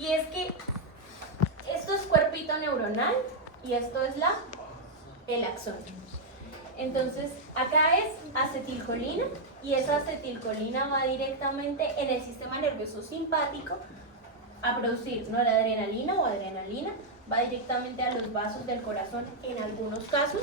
Y es que esto es cuerpito neuronal y esto es el axón. Entonces, acá es acetilcolina y esa acetilcolina va directamente en el sistema nervioso simpático a producir noradrenalina o adrenalina, va directamente a los vasos del corazón en algunos casos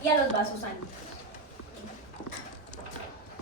y a los vasos sanguíneos.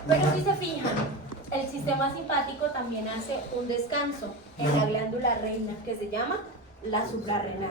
Pero si se fijan, el sistema simpático también hace un descanso en la glándula reina que se llama la suprarrenal.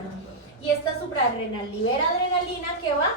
Y esta suprarrenal libera adrenalina que va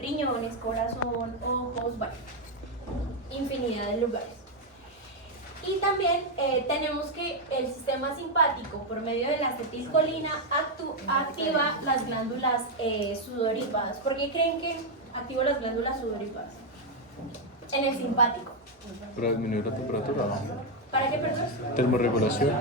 riñones, corazón, ojos, bueno, infinidad de lugares. Y también tenemos que el sistema simpático, por medio de la acetilcolina, activa las glándulas sudoríparas. ¿Por qué creen que activa las glándulas sudoríparas? En el simpático. Para disminuir la temperatura. ¿Para qué, perdón? Termorregulación.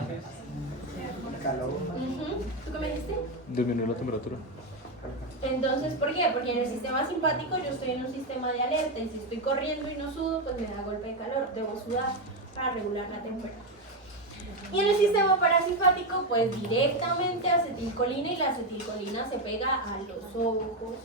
¿Tú qué me dijiste? Disminuir la temperatura. Entonces, ¿por qué? Porque en el sistema simpático yo estoy en un sistema de alerta y si estoy corriendo y no sudo, pues me da golpe de calor, debo sudar para regular la temperatura. Y en el sistema parasimpático, pues directamente acetilcolina y la acetilcolina se pega a los ojos,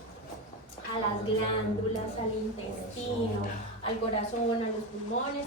a las glándulas, al intestino, al corazón, a los pulmones.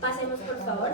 Pasemos por favor.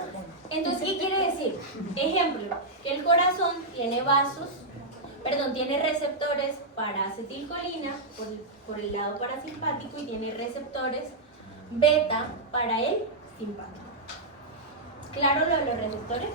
Entonces, ¿qué quiere decir? Ejemplo, que el corazón tiene tiene receptores para acetilcolina por el lado parasimpático y tiene receptores beta para el simpático. ¿Claro lo de los receptores?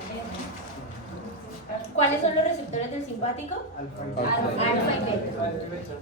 ¿Cuáles son los receptores del simpático? Alfa y beta.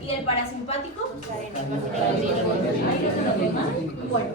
¿Y el parasimpático? Bueno,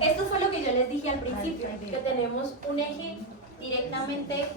esto fue lo que yo les dije al principio, que tenemos un eje directamente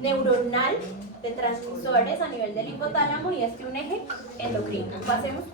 neuronal de transmisores a nivel del hipotálamo y un eje endocrino. Pasemos.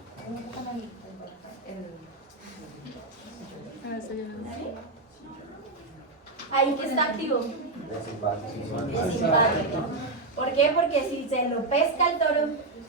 Ahí que está activo. El simpático. ¿Por qué? Porque si se lo pesca el toro,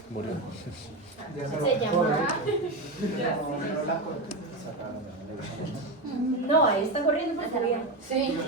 Murió. se llama. No, ahí está corriendo por su vida. Sí.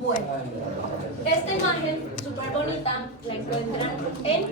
Bueno, esta imagen súper bonita la encuentran en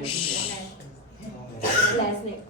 la SNEL.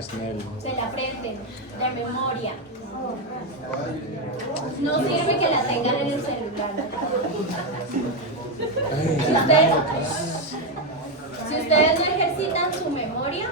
Snell. Se la aprenden de memoria. No sirve que la tengan en el celular. Si ustedes no ejercitan su memoria,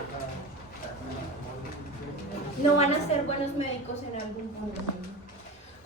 no van a ser buenos médicos en algún punto.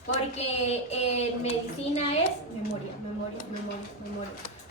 Porque en medicina es memoria.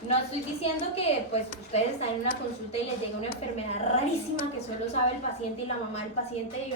No estoy diciendo que pues ustedes están en una consulta y les llega una enfermedad rarísima que solo sabe el paciente y la mamá del paciente y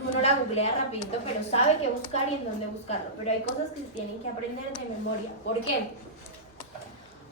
uno la googlea rapidito, pero sabe qué buscar y en dónde buscarlo. Pero hay cosas que se tienen que aprender de memoria. ¿Por qué?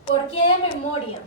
¿Por qué de memoria?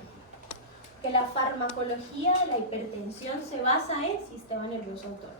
Que la farmacología de la hipertensión se basa en sistema nervioso autónomo.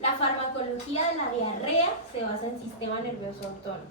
La farmacología de la diarrea se basa en sistema nervioso autónomo.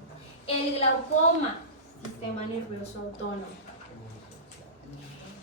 El glaucoma, sistema nervioso autónomo.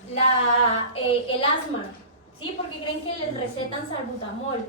El asma, ¿sí? Porque creen que les recetan salbutamol,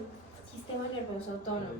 sistema nervioso autónomo.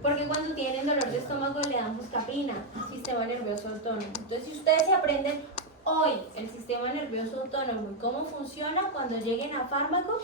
Porque cuando tienen dolor de estómago le dan buscapina, sistema nervioso autónomo. Entonces, si ustedes se aprenden hoy el sistema nervioso autónomo y cómo funciona cuando lleguen a fármacos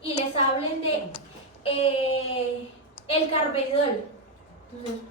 y les hablen de el carvedilol. Entonces,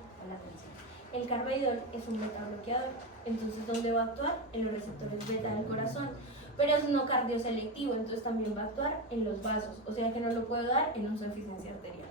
el carvedilol es un beta bloqueador. Entonces, ¿dónde va a actuar? En los receptores beta del corazón. Pero es no cardioselectivo, entonces también va a actuar en los vasos. O sea que no lo puedo dar en insuficiencia arterial.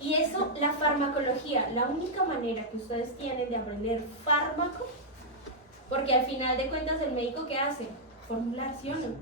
Y eso, la farmacología, la única manera que ustedes tienen de aprender fármaco, porque al final de cuentas el médico ¿qué hace? Formular, ¿sí o no?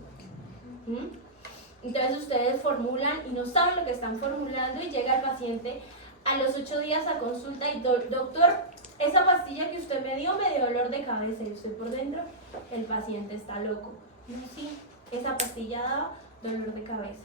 Entonces ustedes formulan y no saben lo que están formulando y llega el paciente a los 8 días a consulta y doctor, esa pastilla que usted me dio dolor de cabeza y usted por dentro, el paciente está loco. No, sí, esa pastilla daba dolor de cabeza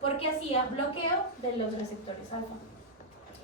porque hacía bloqueo de los receptores alfa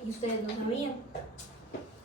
y ustedes no sabían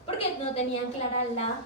porque no tenían clara la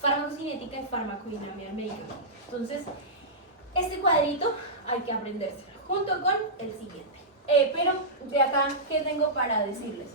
farmacocinética y farmacodinámica del medicamento. Entonces, este cuadrito hay que aprendérselo junto con el siguiente. Pero de acá, ¿qué tengo para decirles?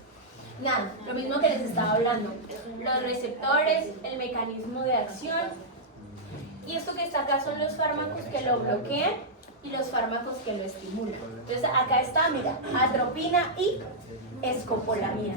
Nada, lo mismo que les estaba hablando. Los receptores, el mecanismo de acción. Y esto que está acá son los fármacos que lo bloquean y los fármacos que lo estimulan. Entonces acá está, mira, atropina y escopolamina.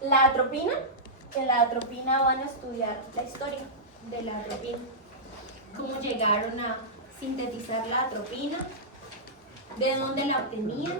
La atropina, en la atropina van a estudiar la historia de la atropina, cómo llegaron a sintetizar la atropina, de dónde la obtenían.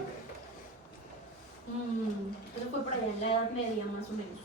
Eso fue por allá en la Edad Media más o menos,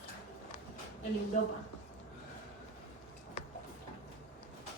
en Europa.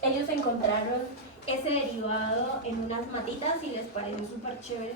Ellos encontraron ese derivado en unas matitas y les pareció súper chévere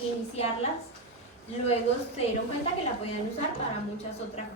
iniciarlas. Luego se dieron cuenta que la podían usar para muchas otras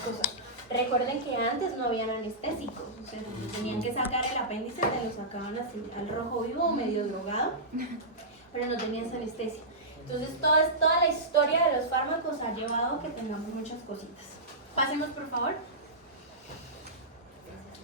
cosas. Recuerden que antes no habían anestésicos, o sea, tenían que sacar el apéndice, te lo sacaban así al rojo vivo o medio drogado, pero no tenías anestesia. Entonces toda la historia de los fármacos ha llevado a que tengamos muchas cositas. Pasemos por favor.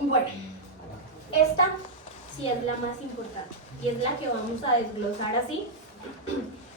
Bueno, esta sí es la más importante y es la que vamos a desglosar así,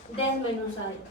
desmenuzadita.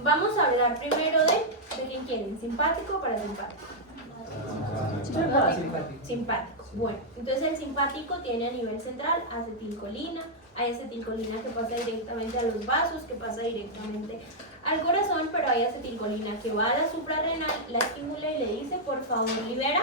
Vamos a hablar primero de quién quieren, simpático o parasimpático. Simpático. Bueno, entonces el simpático tiene a nivel central acetilcolina. Hay acetilcolina que pasa directamente a los vasos, que pasa directamente al corazón, pero hay acetilcolina que va a la suprarrenal, la estimula y le dice, por favor, libera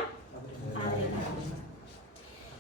adrenalina.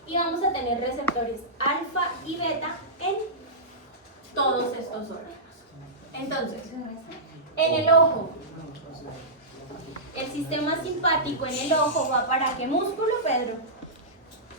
Y vamos a tener receptores alfa y beta en todos estos órganos. Entonces, en el ojo, el sistema simpático en el ojo va para ¿qué músculo, Pedro?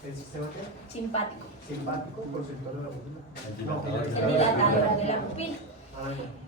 ¿El sistema qué? Simpático. Simpático por sector de la pupila. El dilatador de la pupila.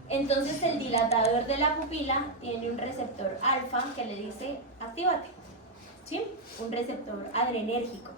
Entonces el dilatador de la pupila tiene un receptor alfa que le dice actívate, ¿sí? Un receptor adrenérgico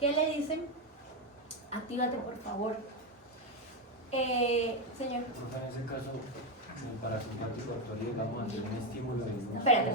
que le dice actívate por favor. Señor. En ese caso, el parasimpático actuaría, digamos, ante un estímulo. Espérate. El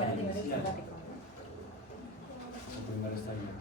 primero está bien.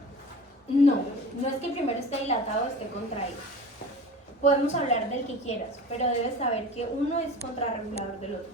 No es que el primero esté dilatado o esté contraído. Podemos hablar del que quieras, pero debes saber que uno es contrarregulador del otro.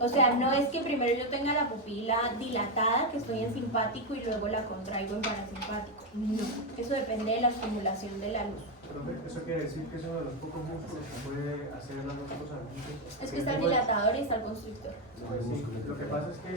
O sea, no es que primero yo tenga la pupila dilatada, que estoy en simpático, y luego la contraigo en parasimpático. No, eso depende de la estimulación de la luz. Profe, ¿eso quiere decir que es uno de los pocos músculos que puede hacer las dos cosas al mismo tiempo? Es que está el dilatador y está el constrictor. Sí, lo que pasa es que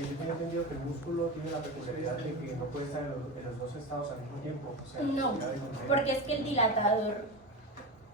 yo tengo entendido que el músculo tiene la peculiaridad de que no puede estar en los dos estados al mismo tiempo. O sea, No, ya de contraer. porque es que el dilatador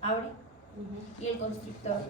abre y el constrictor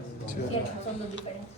cierra, son dos diferentes.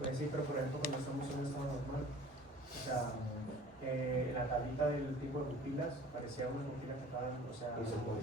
Pues sí, pero por ejemplo cuando estamos en un estado normal, o sea, en la tablita del tipo de pupilas parecía una pupila que estaba, o sea...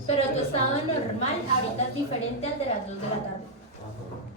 Pero tu estado normal ahorita es diferente al de las 2 de la tarde,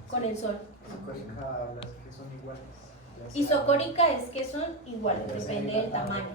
con el sol. Isocórica, las que son iguales. Isocórica es que son iguales, depende del tamaño.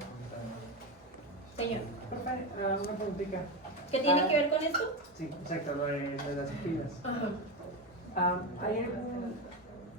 Señor, Profe, una preguntita. ¿qué tiene que ver con esto? Sí, exacto, lo de las pupilas. Ajá. ¿Hay algún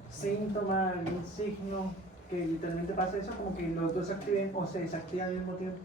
síntoma, algún signo que literalmente pasa eso? Como que los dos se activen o se desactivan al mismo tiempo.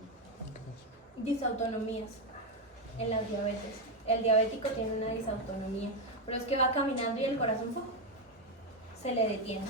Disautonomías en las diabetes. El diabético tiene una disautonomía, pero es que va caminando y el corazón se le detiene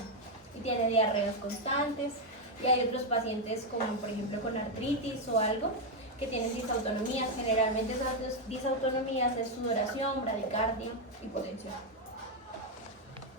y tiene diarreas constantes. Y hay otros pacientes como por ejemplo con artritis o algo que tienen disautonomías. Generalmente esas disautonomías es sudoración, bradicardia, hipotensión.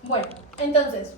Bueno, entonces,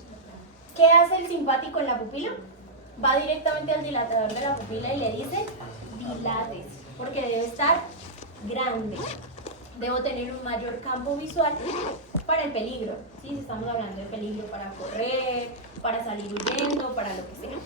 ¿qué hace el simpático en la pupila? Va directamente al dilatador de la pupila y le dice dilates, porque debe estar grande. Debo tener un mayor campo visual para el peligro, ¿sí? Si estamos hablando de peligro para correr, para salir huyendo, para lo que sea.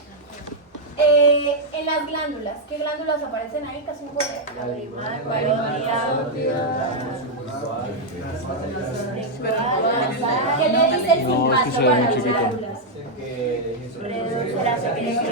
En las glándulas, ¿qué glándulas aparecen ahí? Casi un poder. La primaria, ¿qué le dice el No, es que simpático se ve para muy las chiquito. glándulas? Reduce la secreción.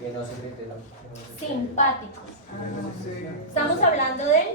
Que no se mete la... Simpático. Estamos hablando del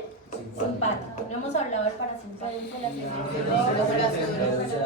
simpático. No hemos hablado del parasimpático. La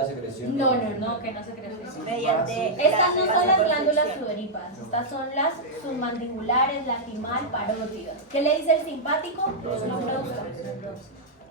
secreción. No. Que no se crece. Mediante, estas no son las glándulas sudoríparas, estas son las submandibulares, lacrimal, parótida. ¿Qué le dice el simpático?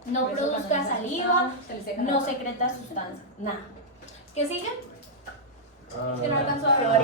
No produzca saliva, no secreta sustancia, nada. ¿Qué sigue? Que no alcanzó a ver.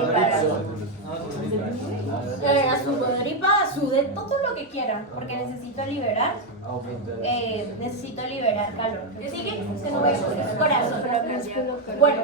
La sudoripa sude todo lo que quiera, porque necesito liberar calor. ¿Qué sigue? Que no voy a poner corazón. Bueno,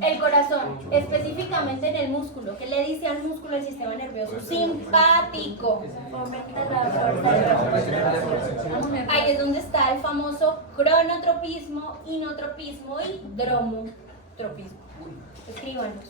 el corazón, específicamente en el músculo. ¿Qué le dice al músculo el sistema nervioso? Simpático. Fomenta la fuerza. Ahí es donde está el famoso cronotropismo, inotropismo y dromotropismo. Escríbanos.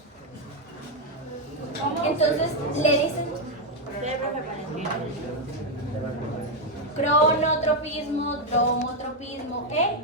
Entonces le dicen cronotropismo, dromotropismo e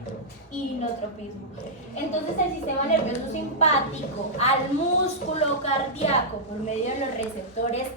inotropismo. Entonces el sistema nervioso simpático al músculo cardíaco por medio de los receptores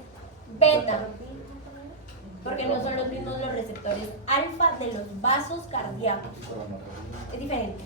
beta, porque no son los mismos los receptores alfa de los vasos cardíacos, es diferente.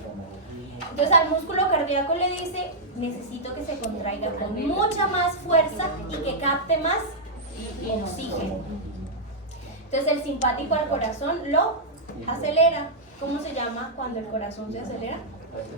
Entonces al músculo cardíaco le dice, necesito que se contraiga con mucha más fuerza y que capte más oxígeno. Entonces el simpático al corazón lo acelera. ¿Cómo se llama cuando el corazón se acelera?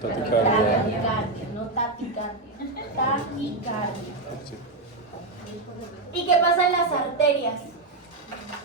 Taquicardia, no taquicardia. Taquicardia. ¿Y qué pasa en las arterias?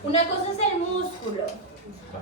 Una cosa es el músculo,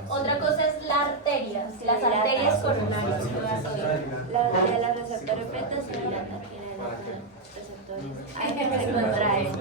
otra cosa es la arteria, las arterias coronarias. Los receptores beta se dilatan y los receptores hay que se contraen.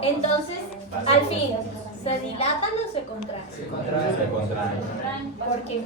Entonces, al fin, ¿se dilatan o se contraen? Se contraen. ¿Por qué?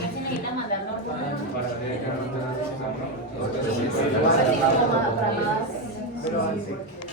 Casi necesitan mandarlo.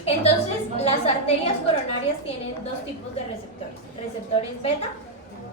Entonces, las arterias coronarias tienen dos tipos de receptores, receptores beta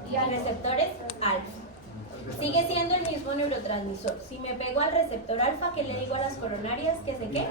y receptores alfa. Sigue siendo el mismo neurotransmisor. Si me pego al receptor alfa, ¿qué le digo a las coronarias? ¿Que se qué?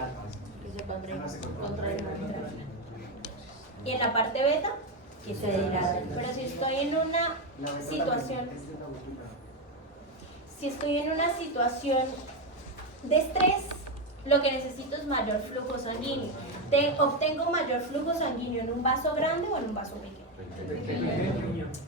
Que se contraen. Y en la parte beta, que se dilaten. Pero si estoy en una situación de estrés, lo que necesito es mayor flujo sanguíneo. ¿Obtengo mayor flujo sanguíneo en un vaso grande o en un vaso pequeño?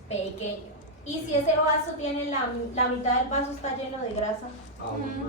Pequeño. Y si ese vaso tiene la mitad del vaso está lleno de grasa, Aún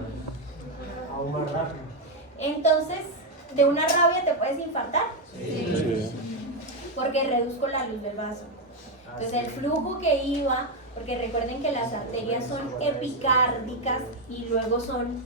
más rápido. entonces, ¿de una rabia te puedes infartar? Sí. Porque reduzco la luz del vaso. Entonces el flujo que iba, porque recuerden que las arterias son epicárdicas y luego son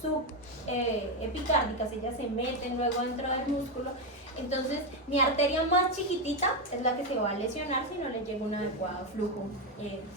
subepicárdicas, ellas se meten luego dentro del músculo. Entonces mi arteria más chiquitita es la que se va a lesionar si no le llega un adecuado flujo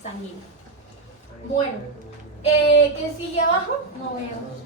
sanguíneo. Bueno, ¿qué sigue abajo? No veamos.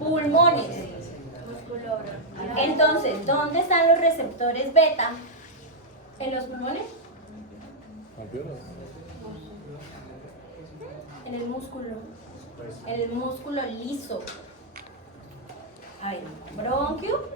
Pulmones. Entonces, ¿dónde están los receptores beta? ¿En los pulmones? En el músculo. En el músculo liso. A ver, bronquio,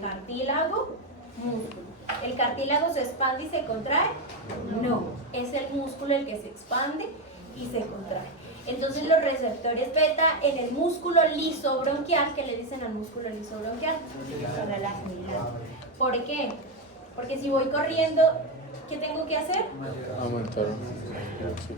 cartílago, músculo. ¿El cartílago se expande y se contrae? No, es el músculo el que se expande y se contrae. Entonces los receptores beta en el músculo liso bronquial, ¿qué le dicen al músculo liso bronquial? ¿Por qué? Porque si voy corriendo, ¿qué tengo que hacer? Aumentar.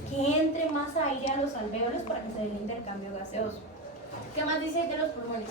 Que entre más aire a los alvéolos para que se dé el intercambio gaseoso. ¿Qué más dice de los pulmones?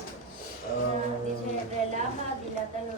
Dice, relaja, dilata los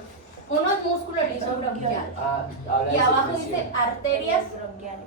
Uno es músculo liso bronquial Habla y de abajo secreción. dice arterias. bronquiales.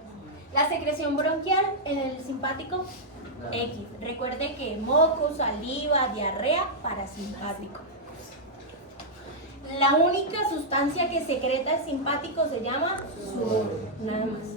La secreción bronquial en el simpático X. Recuerde que moco, saliva, diarrea, parasimpático. La única sustancia que secreta el simpático se llama sudor, nada más.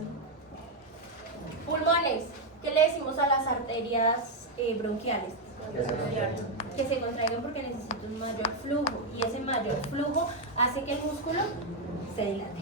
Pulmones. ¿Qué le decimos a las arterias bronquiales? Que se contraigan porque necesito un mayor flujo y ese mayor flujo hace que el músculo se dilate.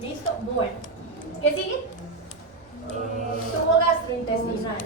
¿Listo? Bueno. ¿Qué sigue? Tubo gastrointestinal.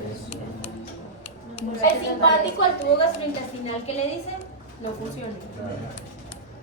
El simpático al tubo gastrointestinal, ¿qué le dice? No funciona.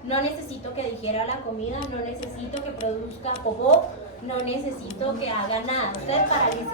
No necesito que digiera la comida, no necesito que produzca popó, no necesito que haga nada. Usted parálisis.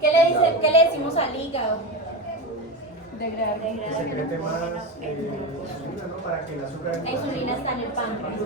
¿Qué le decimos al hígado? Que secrete más insulina, ¿no? Para que el azúcar... La insulina está en el páncreas.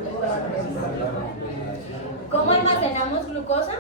¿Cómo almacenamos glucosa?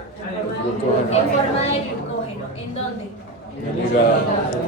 Glucógeno. En forma de glucógeno. ¿En dónde? El hígado.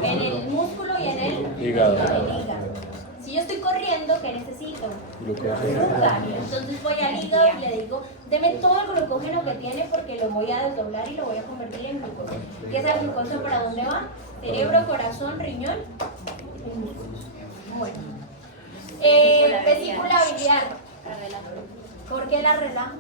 En el músculo y en el Hígado. hígado. Si yo estoy corriendo, ¿qué necesito? Glucógeno. Azúcar. Entonces voy al hígado y le digo, deme todo el glucógeno que tiene porque lo voy a desdoblar y lo voy a convertir en glucosa. ¿Y esa glucosa para dónde va? Cerebro, corazón, riñón. Bueno. Vesícula biliar. ¿Por qué la relaja?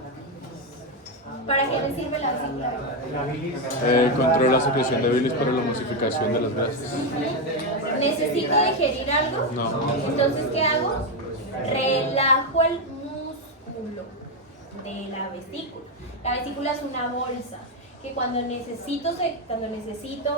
¿Para qué me sirve la vesícula biliar? La bilis... Controla la secreción de bilis para la emulsificación de las grasas. ¿Necesito digerir algo? No. Entonces, ¿qué hago? Relajo el músculo de la vesícula. La vesícula es una bolsa que cuando necesito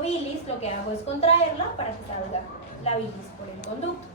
bilis, lo que hago es contraerla para que salga la bilis por el conducto.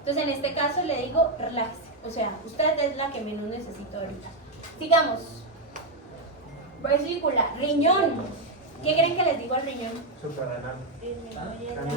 Entonces, en este caso le digo, relájese. O sea, usted es la que menos necesito ahorita. Sigamos. Vesícula, riñón. ¿Qué creen que les digo al riñón? Suprarrenal.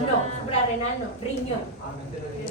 No, suprarrenal no, riñón.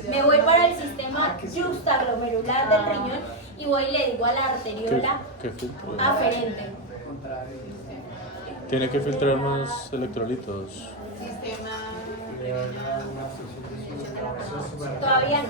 Me voy para el sistema juxtaglomerular del riñón y voy y le digo a la arteriola ¿Qué filtro? aferente. Tiene que filtrar más electrolitos. Todavía no.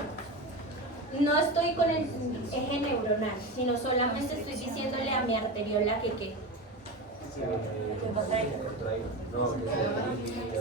No estoy con el eje neuronal, sino solamente estoy diciéndole a mi arteriola que qué. Sí,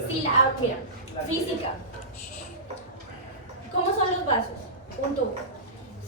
mira, física. ¿Cómo son los vasos? Un tubo.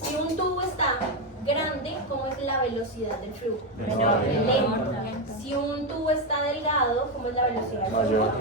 Si un tubo está grande, ¿cómo es la velocidad del flujo? Menor. Lento. Si un tubo está delgado, ¿cómo es la velocidad del flujo? Mayor.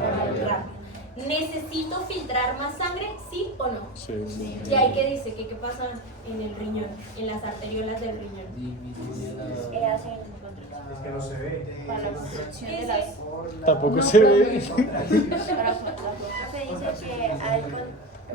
Rápido. ¿Necesito filtrar más sangre? ¿Sí o no? Sí. ¿Y ahí qué dice? ¿Qué pasa en el riñón? En las arteriolas del riñón. Hacen Es que no se ve. para la construcción ¿Qué de es las... eso? Tampoco se ve. Se dice que hay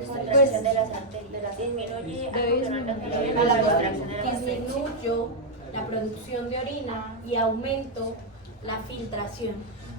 contracción de las arterias, disminuye a la contracción de las arterias. Disminuyo la producción de orina y aumento la filtración.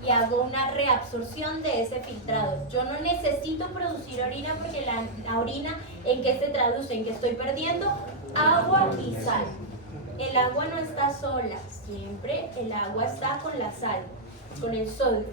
Y hago una reabsorción de ese filtrado. Yo no necesito producir orina porque la orina, ¿en qué se traduce? En que estoy perdiendo agua y sal. El agua no está sola, siempre el agua está con la sal, con el sodio.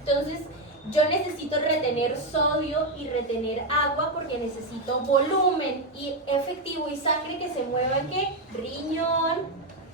Entonces, yo necesito retener sodio y retener agua porque necesito volumen y efectivo y sangre que se mueva en ¿qué? Riñón,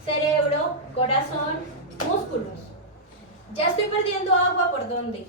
cerebro, corazón, músculos. Ya estoy perdiendo agua, ¿por dónde?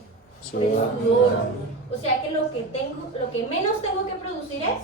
Por el sudor. O sea que lo que menos tengo que producir es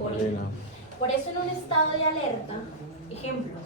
orina. Por eso en un estado de alerta, ejemplo,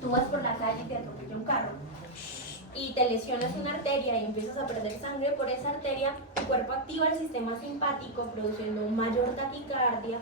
tú vas por la calle y te atropella un carro y te lesionas una arteria y empiezas a perder sangre por esa arteria, tu cuerpo activa el sistema simpático produciendo mayor taquicardia,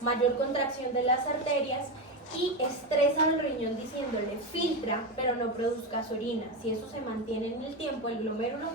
mayor contracción de las arterias y estresa al riñón diciéndole filtra pero no produzcas orina. Si eso se mantiene en el tiempo, el glomérulo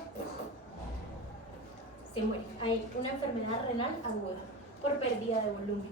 se muere. Hay una enfermedad renal aguda por pérdida de volumen.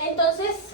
Entonces,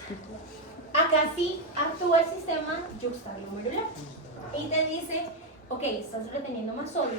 acá sí actúa el sistema juxtaglomerular y te dice, ok, estás reteniendo más sodio,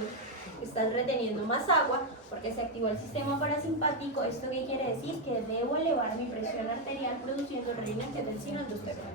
estás reteniendo más agua porque se activó el sistema parasimpático. ¿Esto qué quiere decir? Que debo elevar mi presión arterial produciendo renin-angiotensina aldosterona.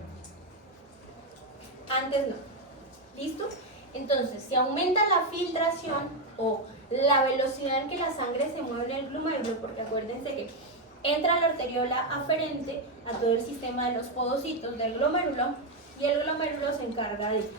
Antes no. ¿Listo? Entonces, si aumenta la filtración o la velocidad en que la sangre se mueve en el glomérulo, porque acuérdense que entra la arteriola aferente a todo el sistema de los podocitos del glomérulo y el glomérulo se encarga de,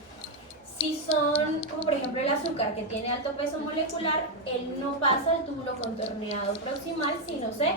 si son, como por ejemplo el azúcar que tiene alto peso molecular, él no pasa al túbulo contorneado proximal, sino se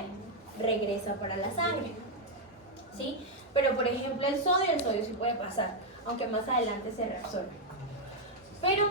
regresa para la sangre, ¿sí? Pero por ejemplo el sodio sí puede pasar, aunque más adelante se reabsorbe. Pero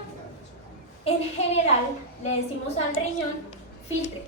en general le decimos al riñón, filtre.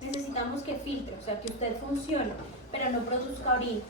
Necesitamos que filtre, o sea que usted funcione, pero no produzca orina.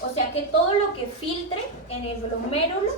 O sea que todo lo que filtre en el glomérulo,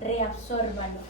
reabsórbalo.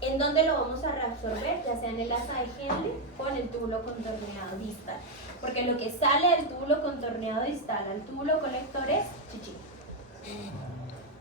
¿En dónde lo vamos a reabsorber? Ya sea en el asa de Henle o en el túbulo contorneado distal. Porque lo que sale del túbulo contorneado distal al túbulo colector es chichi.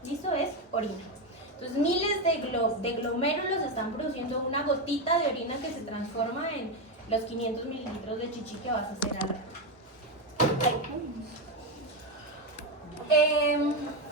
¿Listo? Es orina. Entonces miles de glomérulos están produciendo una gotita de orina que se transforma en los 500 mililitros de chichi que vas a hacer al rato.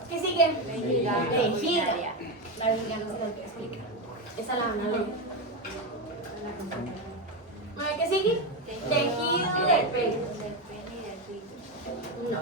¿Qué sigue? Vejiga. La vejiga no se la voy a explicar. Esa la van a leer. A ver, ¿qué sigue? Tejido del pene. No.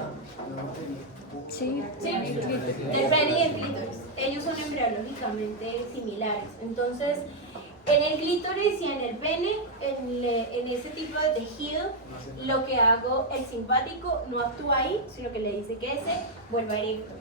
Sí. Sí, el pene y el clítoris. Ellos son embriológicamente similares. Entonces, en el clítoris y en el pene, en ese tipo de tejido, lo que hago, el simpático no actúa ahí, sino que le dice que ese vuelva erecto.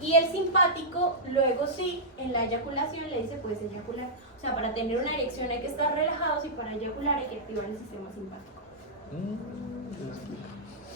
Y el simpático, luego sí, en la eyaculación le dice puedes eyacular. O sea, para tener una erección hay que estar relajados y para eyacular hay que activar el sistema simpático.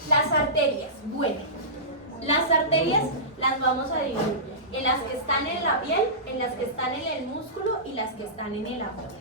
Las arterias, bueno, las arterias las vamos a dividir en las que están en la piel, en las que están en el músculo y las que están en el abdomen.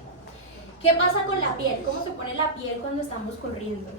¿Qué pasa con la piel? ¿Cómo se pone la piel cuando estamos corriendo?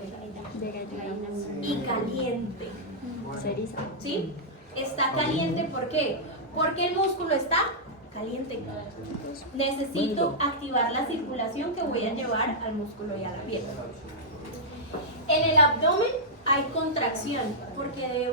Y caliente. ¿Sí? Está caliente, ¿por qué? Porque el músculo está caliente. Necesito activar la circulación que voy a llevar al músculo y a la piel. En el abdomen hay contracción, porque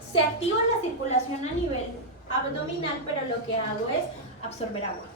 se activa la circulación a nivel abdominal, pero lo que hago es absorber agua.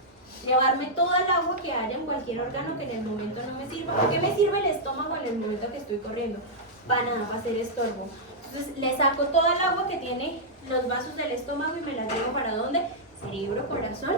Llevarme toda el agua que haya en cualquier órgano que en el momento no me sirva. ¿Por qué me sirve el estómago en el momento que estoy corriendo? Para nada, para hacer estorbo. Entonces le saco toda el agua que tiene los vasos del estómago y me la llevo ¿para dónde? Cerebro, corazón,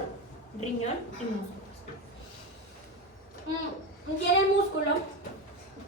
riñón y músculos. Tiene el músculo.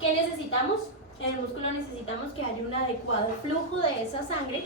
¿Qué necesitamos? En el músculo necesitamos que haya un adecuado flujo de esa sangre,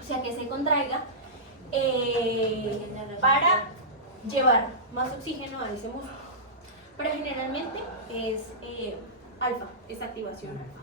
o sea que se contraiga, para llevar más oxígeno a ese músculo. Pero generalmente es alfa, es activación alfa.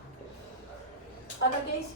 ¿Acá qué dice?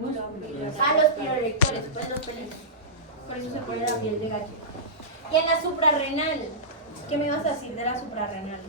Los pirolectores, pues los pelitos. Por eso se pone la piel de gallo. Y en la suprarrenal, ¿qué me ibas a decir de la suprarrenal?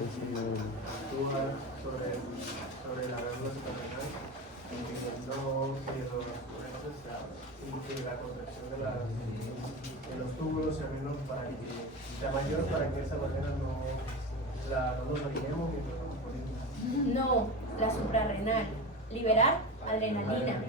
Actúa sobre la médula suprarrenal, impidiendo que los recurrentes y que la contracción de los túbulos sea menos para que sea mayor, para que esa manera no nos marinemos mientras vamos poniendo. No, la suprarrenal. Liberar adrenalina.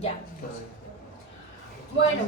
Ya. Bueno,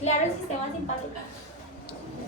claro el sistema simpático.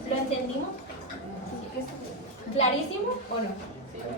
¿Lo entendimos? ¿Clarísimo o no?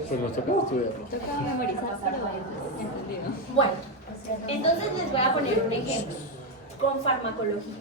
Pues nos toca estudiarlo. Toca memorizar, pero entendido. Bueno, entonces les voy a poner un ejemplo con farmacología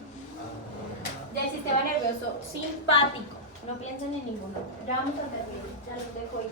del sistema nervioso simpático. No piensen en ninguno. Ya vamos a terminar, ya los dejo ahí.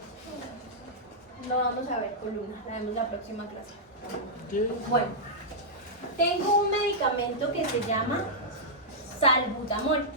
No vamos a ver columna, la vemos la próxima clase. Bueno, tengo un medicamento que se llama salbutamol.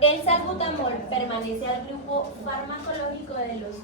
El salbutamol pertenece al grupo farmacológico de los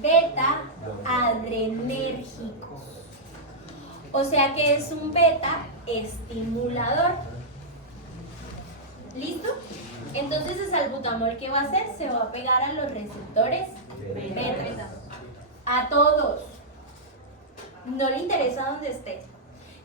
beta-adrenérgicos. O sea que es un beta-estimulador. ¿Listo? Entonces el salbutamol, ¿qué va a hacer? Se va a pegar a los receptores beta. A todos. No le interesa dónde esté.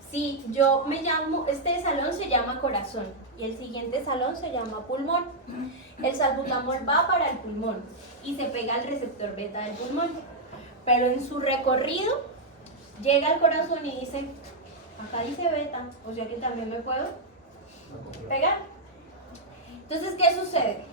Si yo me llamo, este salón se llama corazón y el siguiente salón se llama pulmón. El salbutamol va para el pulmón y se pega al receptor beta del pulmón. Pero en su recorrido llega al corazón y dice, acá dice beta, o sea que también me puedo pegar. Entonces, ¿qué sucede?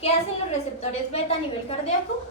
¿Qué hacen los receptores beta a nivel cardíaco?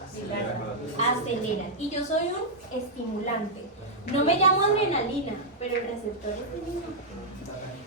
Aceleran. Y yo soy un estimulante. No me llamo adrenalina, pero el receptor es el mismo.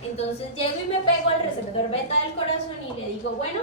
Entonces llego y me pego al receptor beta del corazón y le digo, bueno,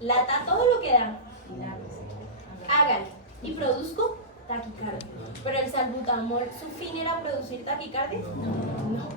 lata todo lo que da. Hágale. Y produzco taquicardia. Pero el salbutamol, ¿su fin era producir taquicardia? No.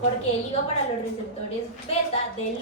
Porque él iba para los receptores beta del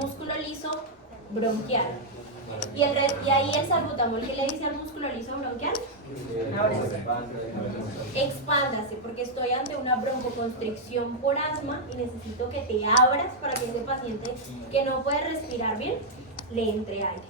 músculo liso bronquial. Y ahí el salbutamol, ¿qué le dice al músculo liso bronquial? Expándase, porque estoy ante una broncoconstricción por asma y necesito que te abras para que ese paciente que no puede respirar bien, le entre aire.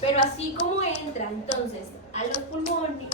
Pero así como entra entonces a los pulmones,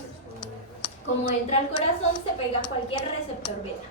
como entra al corazón, se pega a cualquier receptor beta.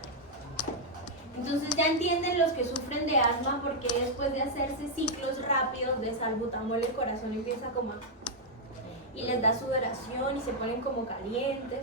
Entonces ya entienden los que sufren de asma porque después de hacerse ciclos rápidos de salbutamol el corazón empieza como y les da sudoración y se ponen como calientes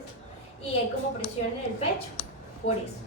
y hay como presión en el pecho, por eso.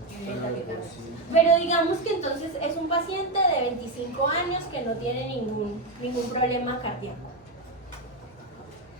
Pero digamos que entonces es un paciente de 25 años que no tiene ningún problema cardíaco.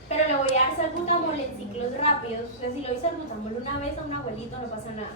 Pero le voy a dar salbutamol en ciclos rápidos. O sea, si le doy salbutamol una vez a un abuelito no pasa nada.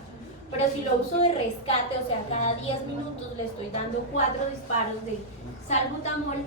Pero si lo uso de rescate, o sea, cada 10 minutos le estoy dando 4 disparos de salbutamol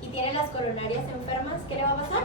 y tiene las coronarias enfermas, ¿qué le va a pasar?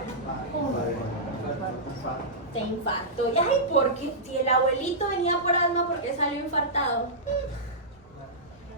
Se infartó. Y ay, ¿por qué? Si el abuelito venía por asma, ¿por qué salió infartado?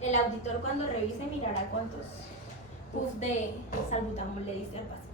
El auditor cuando revise mirará cuántos puffs de salbutamol le diste al paciente.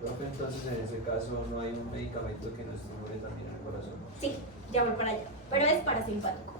Profe, entonces en ese caso no hay un medicamento que nos estimule también el corazón. Sí, ya voy para allá, pero es parasimpático.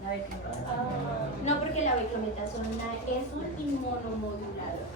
No, porque la beclometasona es un inmunomodulador.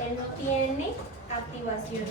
Él no tiene activación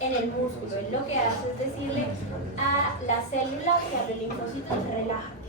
en el músculo. Él lo que hace es decirle a la célula que a los linfocitos, relájate.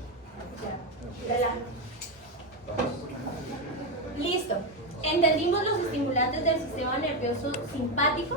Ya, relájate. Listo. Entendimos los estimulantes del sistema nervioso simpático.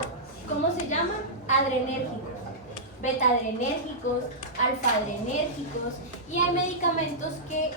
¿Cómo se llaman? Adrenérgicos, beta-adrenérgicos, alfa-adrenérgicos, y hay medicamentos que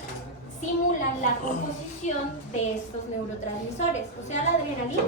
simulan la composición de estos neurotransmisores, o sea, la adrenalina.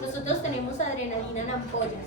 Nosotros tenemos adrenalina en ampollas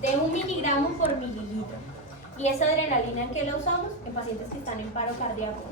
de 1 miligramo por mililitro. ¿Y esa adrenalina en qué la usamos? En pacientes que están en paro cardíaco.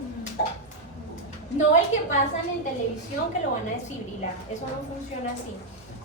No el que pasan en televisión que lo van a desfibrilar, eso no funciona así,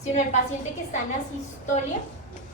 sino el paciente que está en asistolia,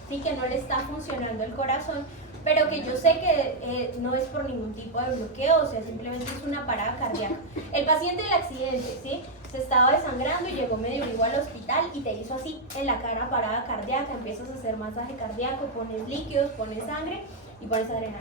¿sí? Que no le está funcionando el corazón, pero que yo sé que no es por ningún tipo de bloqueo, o sea, simplemente es una parada cardíaca. El paciente del accidente, ¿sí? Se estaba desangrando y llegó medio vivo al hospital y te hizo así en la cara parada cardíaca, empiezas a hacer masaje cardíaco, pones líquidos, pones sangre y pones adrenalina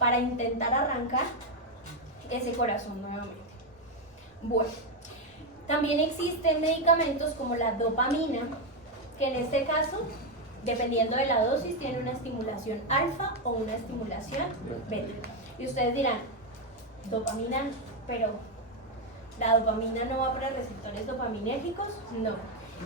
para intentar arrancar ese corazón nuevamente. Bueno, también existen medicamentos como la dopamina, que en este caso, dependiendo de la dosis, tiene una estimulación alfa o una estimulación beta. Y ustedes dirán, dopamina, pero ¿la dopamina no va para receptores dopaminérgicos? No.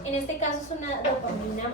En este caso es una dopamina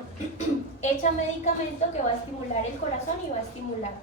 hecha medicamento que va a estimular el corazón y va a estimular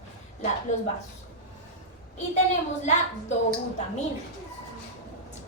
los vasos. Y tenemos la dobutamina.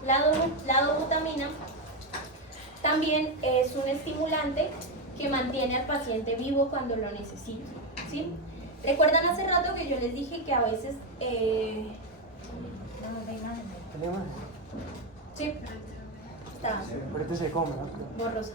La dobutamina también es un estimulante que mantiene al paciente vivo cuando lo necesita, ¿sí? ¿Recuerdan hace rato que yo les dije que a veces... Sí, está Ahorita se come, ¿no? borroso.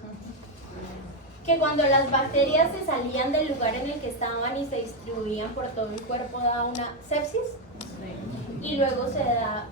Que cuando las bacterias se salían del lugar en el que estaban y se distribuían por todo el cuerpo da una sepsis. Y luego se da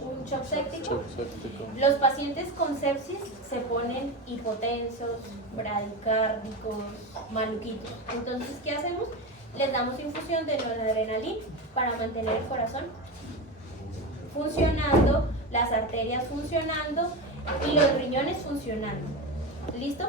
un shock séptico. Los pacientes con sepsis se ponen hipotensos, bradicárdicos, maluquitos. Entonces, ¿qué hacemos? Les damos infusión de noradrenalina para mantener el corazón funcionando, las arterias funcionando y los riñones funcionando. ¿Listo?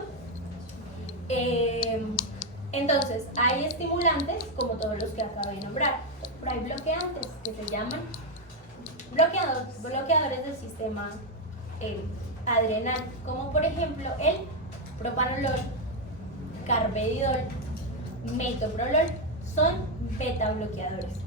Entonces, hay estimulantes como todos los que acabé de nombrar, pero hay bloqueantes que se llaman bloqueadores del sistema adrenal, como por ejemplo el propanolol, carvedilol, metoprolol, son beta bloqueadores.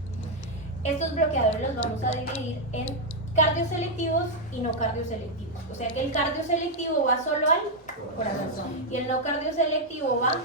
Estos bloqueadores los vamos a dividir en cardioselectivos y no cardioselectivos. O sea que el cardioselectivo va solo al corazón y el no cardioselectivo va a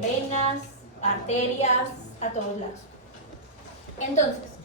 venas, arterias, a todos lados. Entonces,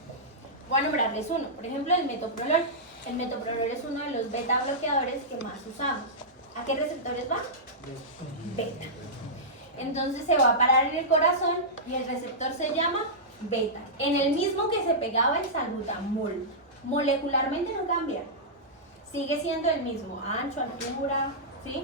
voy a nombrarles uno. Por ejemplo, el metoprolol. El metoprolol es uno de los beta bloqueadores que más usamos. ¿A qué receptores va? Beta. Entonces se va a parar en el corazón y el receptor se llama beta. En el mismo que se pegaba el salbutamol. Molecularmente no cambia. Sigue siendo el mismo. Ancho, altura, ¿sí?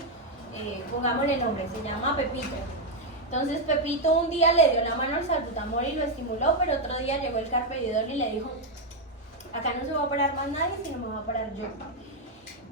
Pongámosle nombre, se llama pepita. Entonces Pepito un día le dio la mano al salbutamol y lo estimuló, pero otro día llegó el carpe diem y le dijo, acá no se va a parar más nadie, sino me va a parar yo.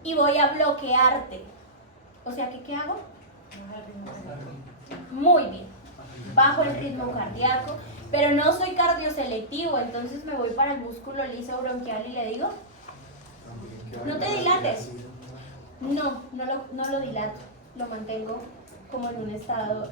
Y voy a bloquearte. O sea, ¿qué hago? Muy bien. Bajo el ritmo cardíaco, pero no soy cardioselectivo, entonces me voy para el músculo liso bronquial y le digo, no te dilates. No lo dilato, lo mantengo como en un estado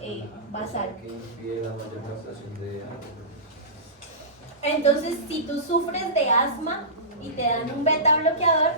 basal. Que impide la mayor captación de agua. Entonces, si tú sufres de asma y te dan un beta bloqueador,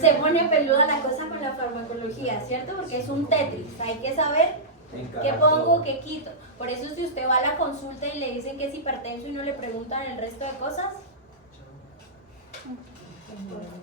se pone peluda la cosa con la farmacología, ¿cierto? Porque es un Tetris, hay que saber qué pongo, qué quito. Por eso si usted va a la consulta y le dicen que es hipertenso y no le preguntan el resto de cosas,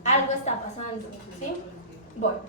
algo está pasando, ¿sí? Bueno,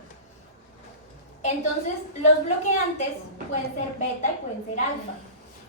entonces los bloqueantes pueden ser beta y pueden ser alfa,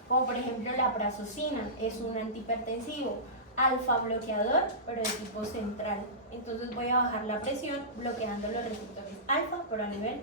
como por ejemplo la prazosina, es un antihipertensivo, alfa bloqueador, pero de tipo central. Entonces voy a bajar la presión bloqueando los receptores alfa, pero a nivel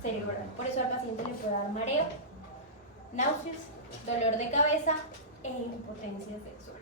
cerebral. Por eso al paciente le puede dar mareo, náuseas, dolor de cabeza e impotencia sexual.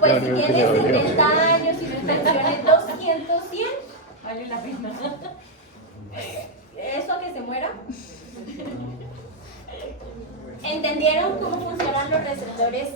Pues si tienes 70 años y tu tensión es 200, 100, vale la pena. Eso que se muera. ¿Entendieron cómo funcionan los receptores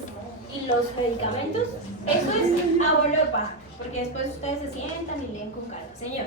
y los medicamentos? Eso es abuelo de paja, porque después ustedes se sientan y leen con calma. Señor.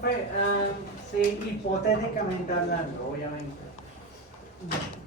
Profe, sí, hipotéticamente hablando, obviamente.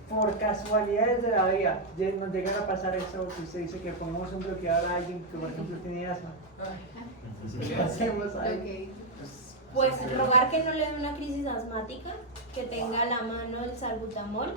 Por casualidades de la vida, nos llega a pasar eso que usted dice que ponemos un bloqueador a alguien que, por ejemplo, tiene asma. ¿Qué hacemos ahí? Pues rogar que no le dé una crisis asmática, que tenga a la mano el salbutamol.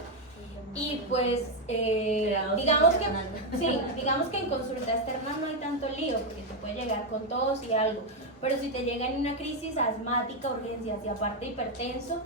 Y pues, digamos que en consulta externa no hay tanto lío, porque te puede llegar con tos y algo. Pero si te llega en una crisis asmática, urgencias y aparte hipertenso,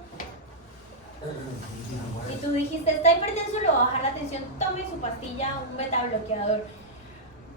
y tú dijiste, está hipertenso, le va a bajar la tensión, tome su pastilla, un beta bloqueador.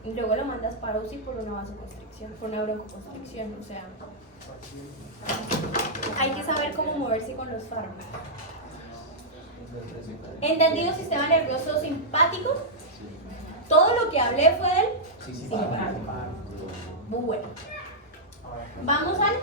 Y luego lo mandas para UCI por una vasoconstricción, por una broncoconstricción, o sea, hay que saber cómo moverse con los fármacos. ¿Entendido sistema nervioso simpático? Todo lo que hablé fue del simpático. Muy bueno. Vamos al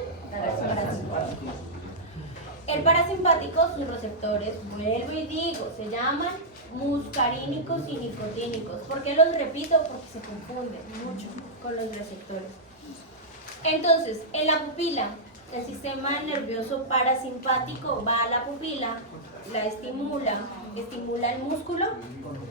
parasimpático. El parasimpático, sus receptores, vuelvo y digo, se llaman muscarínicos y nicotínicos. ¿Por qué los repito? Porque se confunden mucho con los receptores. Entonces, en la pupila, el sistema nervioso parasimpático va a la pupila, la estimula el músculo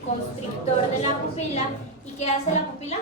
constrictor de la pupila. ¿Y qué hace la pupila?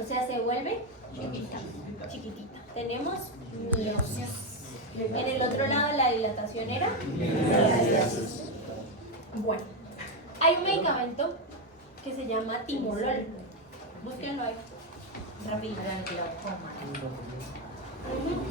O sea, se vuelve chiquitita. Tenemos miosis. En el otro lado la dilatación era miosis. Bueno, hay un medicamento que se llama timolol. Búsquenlo ahí. Rápido.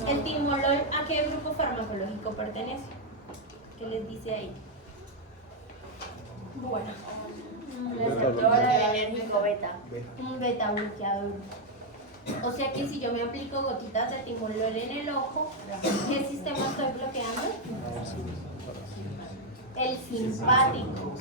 El timolol, ¿a qué grupo farmacológico pertenece? ¿Qué les dice ahí? Bueno, Receptor adrenérgico beta. un beta bloqueador. O sea que si yo me aplico gotitas de timolol en el ojo, ¿qué sistema estoy bloqueando? El simpático.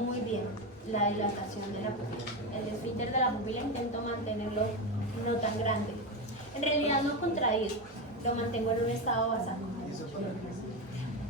Muy bien, la dilatación de la pupila. El esfínter de la pupila intento mantenerlo no tan grande. En realidad no contraído, lo mantengo en un estado basal.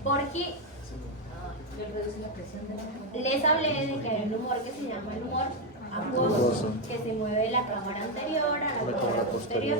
Porque les hablé de que hay un humor que se llama el humor acuoso, que se mueve de la cámara anterior a la cámara posterior.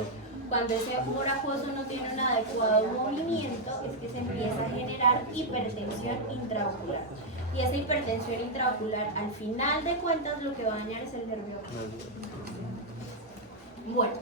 Cuando ese humor acuoso no tiene un adecuado movimiento, es que se empieza a generar hipertensión intraocular. Y esa hipertensión intraocular, al final de cuentas, lo que va a dañar es el nervio. Bueno,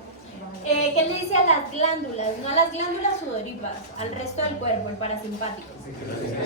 ¿qué le dice a las glándulas? No a las glándulas sudoríparas, al resto del cuerpo, el parasimpático.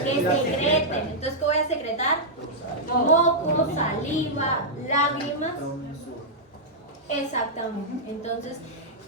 Que secreten. Entonces, ¿qué voy a secretar? Moco, saliva, lágrimas. Exactamente. Entonces,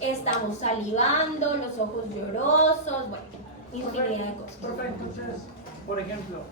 estamos salivando, los ojos llorosos, bueno, infinidad de cosas. Profe, entonces, por ejemplo,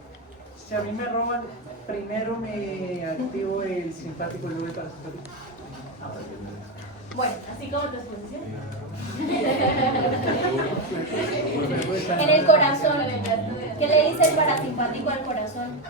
Si a mí me roban, primero me activo el simpático y luego el parasimpático. Bueno, así como tu exposición. En el corazón, ¿qué le dice el parasimpático al corazón?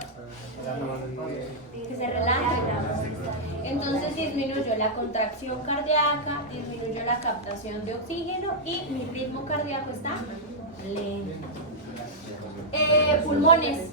Que se relaje. Entonces disminuyó la contracción cardíaca, disminuyó la captación de oxígeno y mi ritmo cardíaco está lento. Pulmones.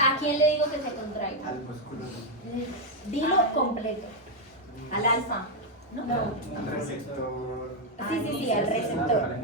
¿A quién le digo que se contraiga? Dilo completo. Al alfa. No. receptor. Sí, al receptor.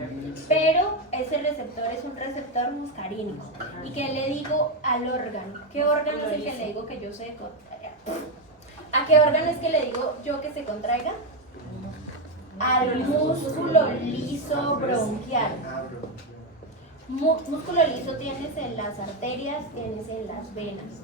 Pero ese receptor es un receptor muscarínico. ¿Y qué le digo al órgano? ¿Qué órgano es el que le digo que yo se contraiga? ¿A qué órgano es que le digo yo que se contraiga? Al músculo liso bronquial. Músculo liso tienes en las arterias, tienes en las venas.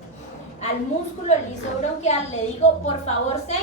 Al músculo liso bronquial le digo, por favor, se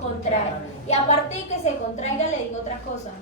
contrae. Y aparte de que se contraiga, le digo otra cosa.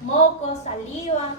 Moco, saliva,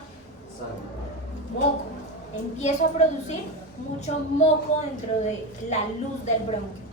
moco. Empiezo a producir mucho moco dentro de la luz del bronquio.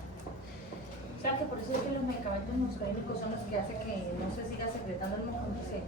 O sea que por eso es que los medicamentos muscarínicos son los que hacen que no se siga secretando el moco. Sí.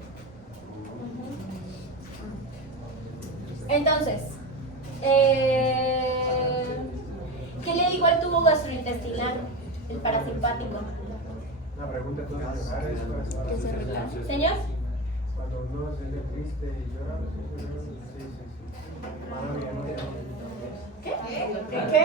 Entonces, ¿qué le digo al tubo gastrointestinal? El parasimpático. La pregunta es que se relaja. Señor, Cuando uno se siente triste y llora, sí. Ah, bien, ¿qué?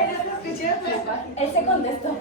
Él se contestó.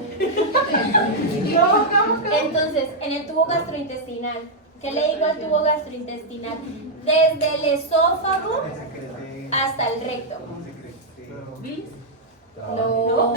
Entonces, en el tubo gastrointestinal, ¿qué le digo al tubo gastrointestinal? Desde el esófago hasta el recto. No.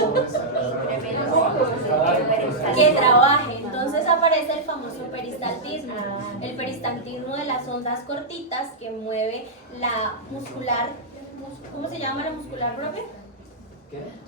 Que trabaje. Entonces aparece el famoso peristaltismo. El peristaltismo de las ondas cortitas que mueve la muscular. ¿Cómo se llama la muscular propia?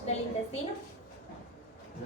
Del intestino.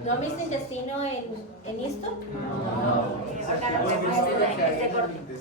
¿No han visto intestino en esto?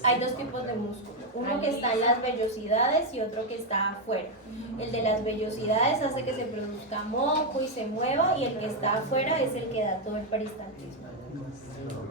Hay dos tipos de músculo. Uno que está en las vellosidades y otro que está afuera. El de las vellosidades hace que se produzca moco y se mueva, y el que está afuera es el que da todo el peristaltismo.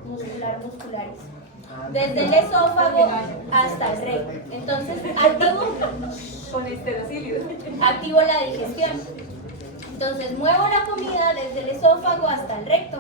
Muscularis. Desde el esófago hasta el recto. Entonces, activo la digestión. Entonces muevo la comida desde el esófago hasta el recto.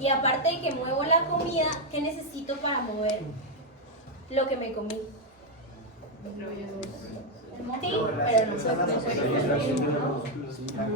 Y aparte de que muevo la comida, ¿qué necesito para mover lo que me comí? Sí, pero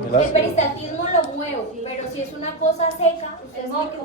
no. El peristaltismo lo muevo, pero si es una cosa seca, es moco,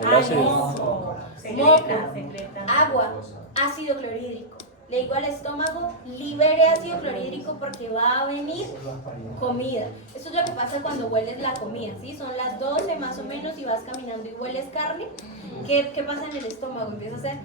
agua, ácido clorhídrico. Le digo al estómago, libere ácido clorhídrico porque va a venir comida. Eso es lo que pasa cuando hueles la comida, ¿sí? Son las 12 más o menos y vas caminando y hueles carne. ¿Qué pasa en el estómago? Empieza a hacer...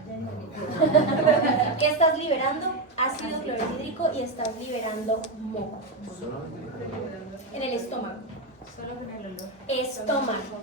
¿Qué estás liberando? Ácido clorhídrico, y estás liberando moco. En el estómago. Estómago.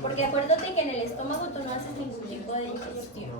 Porque acuérdate que en el estómago tú no haces ningún tipo de digestión.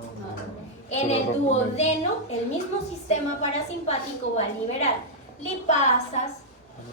En el duodeno, el mismo sistema parasimpático va a liberar lipasas,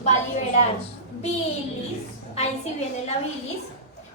va a liberar bilis, ahí sí viene la bilis.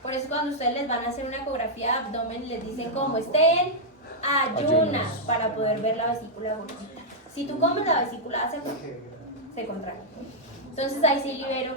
Por eso cuando ustedes les van a hacer una ecografía de abdomen, les dicen cómo estén ayunas para poder ver la vesícula gordita. Si tú comes, la vesícula se contrae. Entonces ahí sí libero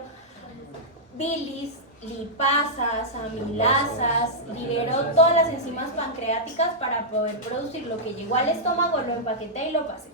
bilis, lipasas, amilasas, libero todas las enzimas pancreáticas para poder producir lo que llegó al estómago, lo empaqueté y lo pasé.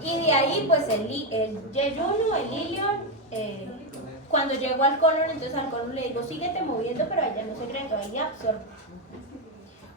Y de ahí pues el yeyuno, el ilion, cuando llego al colon, entonces al colon le digo síguete moviendo, pero allá no secreto, ahí absorbe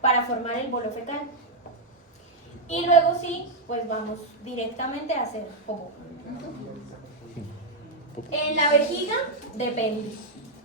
para formar el bolo fecal. Y luego sí, pues vamos directamente a hacer popó. En la vejiga depende.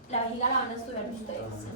La vejiga la van a estudiar ustedes.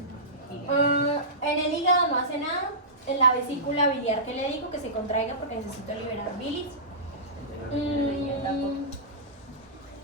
En el hígado no hace nada. En la vesícula biliar, que le digo que se contraiga porque necesito liberar bilis.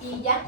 Y ya.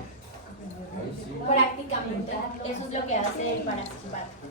Prácticamente. Eso es lo que hace el parasimpático.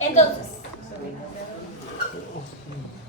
Entonces,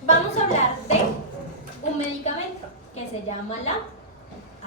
vamos a hablar de un medicamento que se llama la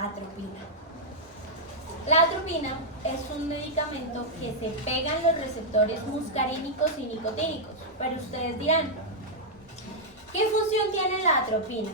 atropina. La atropina es un medicamento que se pega en los receptores muscarínicos y nicotínicos. Pero ustedes dirán, ¿qué función tiene la atropina?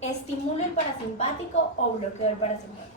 ¿Estimulo el parasimpático o bloqueo el parasimpático?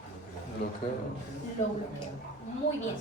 Lo bloqueo. Muy bien.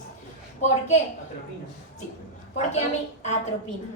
¿Por qué? Atropina. Sí, porque a mí atropina.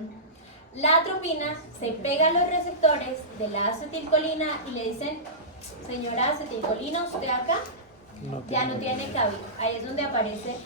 La atropina se pega a los receptores de la acetilcolina y le dicen, señora acetilcolina, usted acá ya no tiene cabida. Ahí es donde aparecen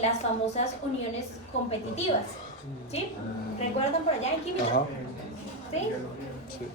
las famosas uniones competitivas. ¿Sí? ¿Recuerdan por allá en química? Ajá. ¿Sí? Sí.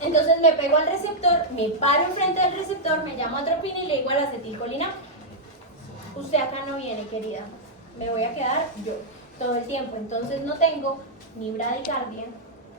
Entonces me pego al receptor, me paro enfrente del receptor, me llamo atropina y le digo a la acetilcolina, usted acá no viene, querida, me voy a quedar yo todo el tiempo. Entonces no tengo ni bradicardia,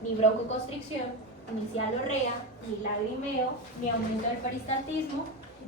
ni broncoconstricción, ni cialorrea, ni lagrimeo, ni aumento del peristaltismo,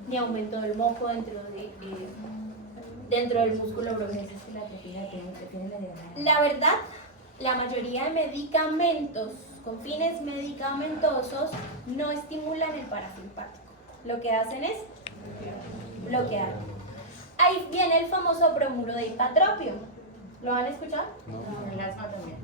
ni aumento del moco dentro del músculo bronquial. La verdad, la mayoría de medicamentos con fines medicamentosos no estimulan el parasimpático. Lo que hacen es bloquear. Ahí viene el famoso bromuro de hipatropio. ¿Lo han escuchado? El asma también.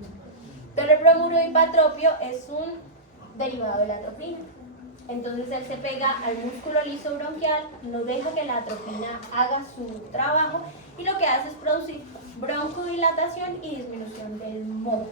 Pero el bromuro de hipatropio es un derivado de la atropina. Entonces él se pega al músculo liso bronquial, no deja que la atropina haga su trabajo y lo que hace es producir broncodilatación y disminución del moco.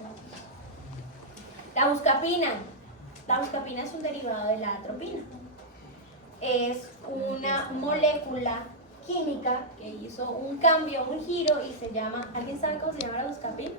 La buscapina. La buscapina es un derivado de la atropina. Es una molécula química que hizo un cambio, un giro y se llama, ¿alguien sabe cómo se llama la buscapina?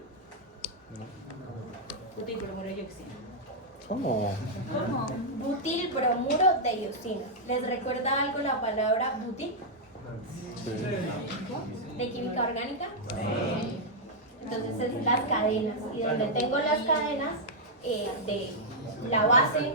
Butilbromuro de dioxina. ¿Cómo? Butilbromuro de dioxina. ¿Les recuerda algo la palabra butil? Sí. ¿De química orgánica? Sí. Entonces es las cadenas. Y donde tengo las cadenas de la base.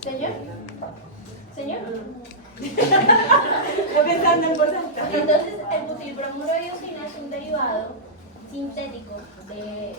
¿Señor? ¿Señor? Pensando en voz alta. Entonces el butilbromuro de dioxina es un derivado sintético de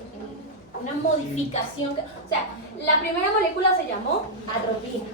una modificación. O sea, la primera molécula se llamó atropina.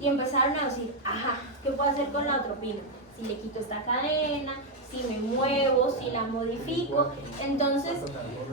Y empezaron a decir, ajá, ¿qué puedo hacer con la atropina? Si le quito esta cadena, si me muevo, si la modifico. Entonces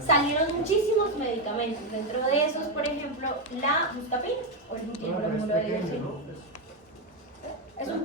salieron muchísimos medicamentos. Dentro de esos, por ejemplo, la buscapina o el butilbromuro de dioxina.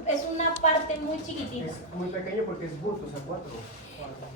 Es una parte muy chiquitita. Es muy pequeño porque es bulto, o sea, 4.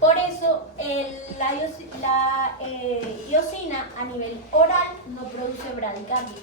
Por eso la iosina a nivel oral no produce bradicardia.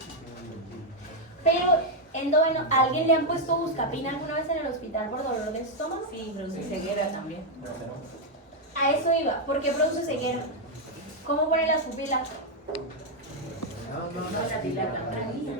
Pero endoveno, ¿a alguien le han puesto buscapina alguna vez en el hospital por dolor de estómago? Sí, produce ceguera también. A eso iba. ¿Por qué produce ceguera? ¿Cómo pone las pupilas? No la dilatan, tranquila.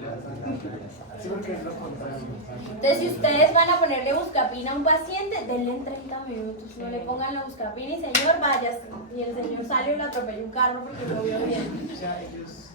Sí, porque es lo contrario. Entonces, si ustedes van a ponerle buscapina a un paciente, denle en 30 minutos. No le pongan la buscapina y señor, váyase. Y el señor sale y le atropella un carro porque no vio bien. O sea, ellos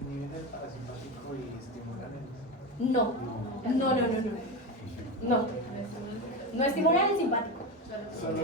inhiben el parasimpático y estimulan el... No, no. No estimulan el simpático.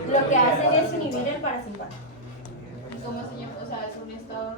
Lo que hacen es inhibir el parasimpático. ¿Cómo se llama? O sea, es un estado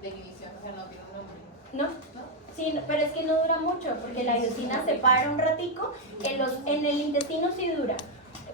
de inhibición, o sea, no tiene un nombre. ¿No? Sí, pero es que no dura mucho, porque la iosina se para un ratico, en el intestino sí dura,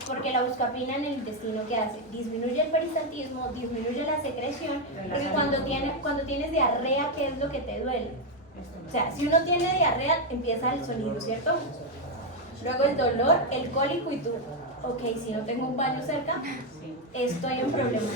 porque la buscapina en el intestino, ¿qué hace? Disminuye el peristaltismo, disminuye la secreción, porque cuando tienes diarrea, ¿qué es lo que te duele? O sea, si uno tiene diarrea, empieza el sonido, ¿cierto? Luego el dolor, el cólico y tú, ok, si no tengo un baño cerca, estoy en problemas.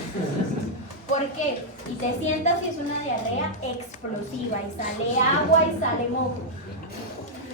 ¿Por qué? Y te sientas y es una diarrea explosiva y sale agua y sale moco.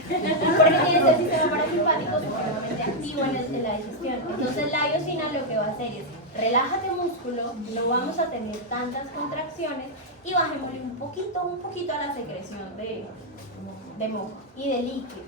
Porque tienes el sistema parasimpático supremamente activo en la digestión. Entonces la iosina lo que va a hacer es, relájate músculo, no vamos a tener tantas contracciones y bajémosle un poquito a la secreción de moco y de líquido.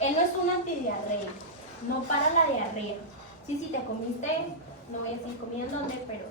Él no es un antidiarrea, no para la diarrea. Sí, si te comiste, no voy a decir comida en dónde, pero...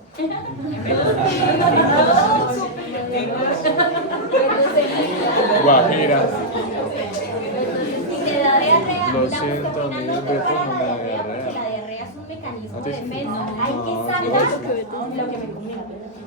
Guajira. Si te da diarrea, Lo la siento, buscapina mi no te Beto, para no la me da diarrea porque diarrea. la diarrea es un mecanismo ¿A de ti? defensa. Hay que No, sacar lo que me comí.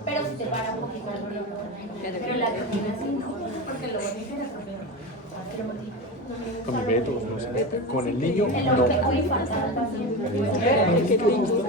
Pero si te para un poquito, pero la atropina sí, no. Porque lo bonito es la propiedad. Con mi método, no sé. Con el niño, El no. hombre que puede infartar al paciente. Yo estaba pensando.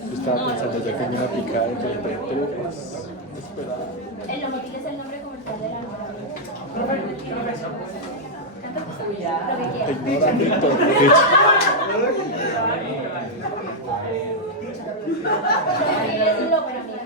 Yo estaba pensando, ya que me iba a picar el frente, pero pues, esperaba. El lomotil es el nombre comercial de la loperamida. Lo que quieras. Ignora, Víctor. ¿Qué es loperamida?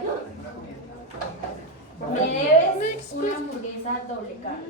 Me debes una hamburguesa doble carne.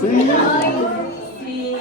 Sí. Ay, sí.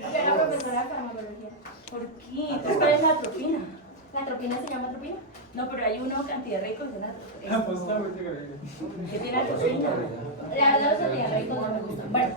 Yo era profesora de farmacología. ¿Por qué? Entonces, ¿cuál es la atropina? ¿La atropina se llama atropina? No, pero hay una cantidad de ricos de la ¿Qué tiene atropina? La verdad, los diarreicos no me gustan. Bueno,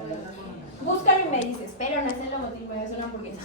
búscalo y me dices, pero no es el lomotil, me ves una hamburguesa.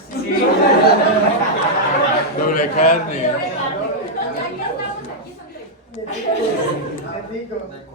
Doble carne. Ya que estamos aquí, son tres.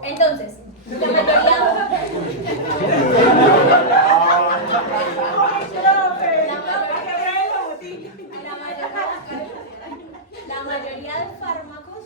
Entonces, la mayoría. La mayoría de fármacos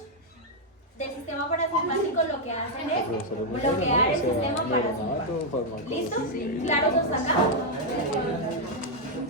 del sistema parasimpático lo que hacen es bloquear el sistema parasimpático. ¿Listo? ¿Claros hasta acá?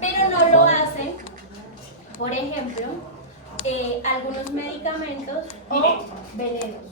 Pero no lo hacen, por ejemplo, algunos medicamentos o venenos.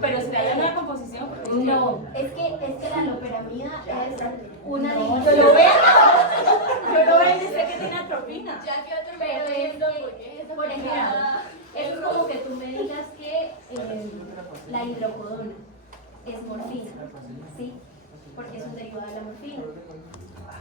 Pero si hay una composición. No, es que la loperamida es una Yo división. lo veo. Yo lo veo y sé que tiene atropina. Ya que otro Pero es viendo, que, porque es por ejemplo, es como que tú me digas que la hidrocodona es morfina, ¿sí? Porque es un derivado de la morfina,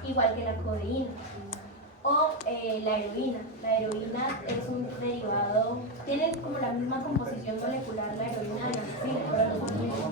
igual que la codeína. O la heroína. La heroína es un derivado, tiene como la misma composición molecular la heroína de la morfina, pero no son mismos.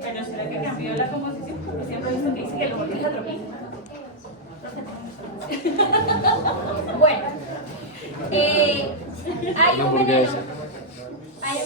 Pero será que cambió la composición, porque siempre he visto que dice que lo es la atropina. Bueno, hay un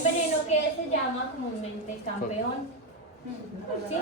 veneno que se llama comúnmente campeón, ¿sí?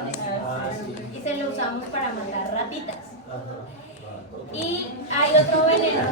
Y se lo usamos para matar ratitas. Y hay otro veneno,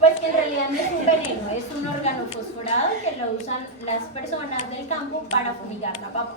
pues que en realidad no es un veneno, es un organofosforado que lo usan las personas del campo para fumigar la papa.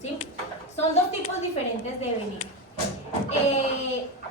¿Sí? Son dos tipos diferentes de veneno.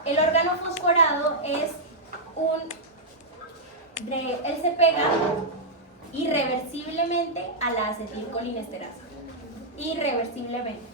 El organofosforado es él se pega irreversiblemente a la acetilcolinesterasa. Irreversiblemente.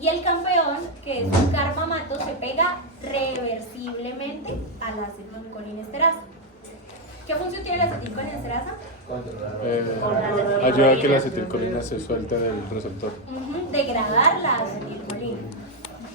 Y el campeón, que es un carbamato, se pega reversiblemente a la acetilcolinesterasa. ¿Qué función tiene la acetilcolinesterasa? Ayuda a que la acetilcolina se suelte del receptor. Degradar la acetilcolina.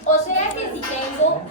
O sea que si tengo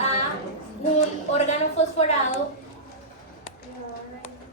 a un órgano fosforado,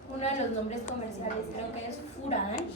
uno de los nombres comerciales creo que es Furadan,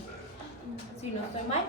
si no estoy mal.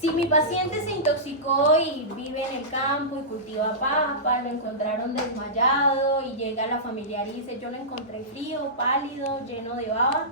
Si mi paciente se intoxicó y vive en el campo y cultiva papa, lo encontraron desmayado y llega la familiar y dice, yo lo encontré frío, pálido, lleno de baba,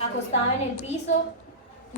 acostado en el piso,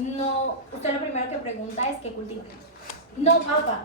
no, usted lo primero que pregunta es ¿qué cultiva? No, papa.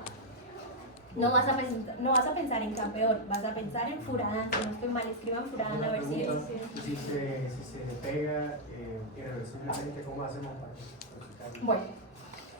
No vas a pensar en campeón, vas a pensar en Furadan. Si no estoy mal, escriban Furadan a ver si es. Si se pega irreversiblemente, ¿cómo hacemos para intoxicarlo? Bueno,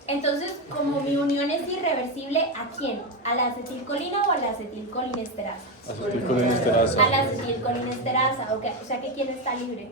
entonces, como mi unión es irreversible, ¿a quién? ¿A la acetilcolina o a la acetilcolinesterasa? Acetilcolinesterasa. A la acetilcolinesterasa, ok. O sea que ¿quién está libre?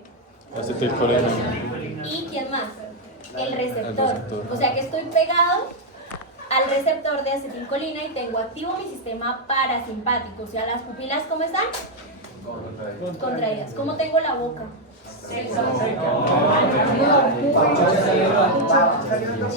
Acetilcolina. ¿Y quién más? El receptor. O sea que estoy pegado al receptor de acetilcolina y tengo activo mi sistema parasimpático. O sea, las pupilas, ¿cómo están? Contraídas. ¿Cómo tengo la boca?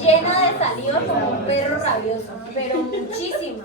Llena de saliva como un perro rabioso, pero muchísima.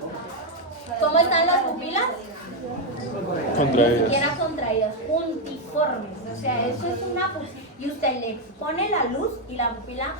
¿Cómo están las pupilas? Ni Contraídas. siquiera contraídas, puntiformes. O sea, eso es una y usted le pone la luz y la pupila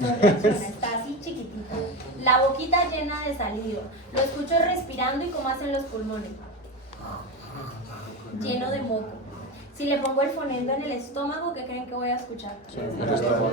no reacciona, está así chiquitita. La boquita llena de saliva. Lo escucho respirando y cómo hacen los pulmones. Lleno de moco. Si le pongo el fonendo en el estómago, ¿qué creen que voy a escuchar? Sí, el estómago.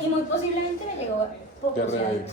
Y muy posiblemente me llegó Diarrea.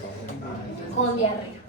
con diarrea.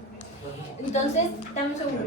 Entonces, dame un segundo.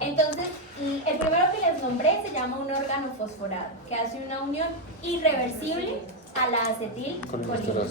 Entonces, el primero que les nombré se llama un órgano fosforado, que hace una unión irreversible a la acetilcolina.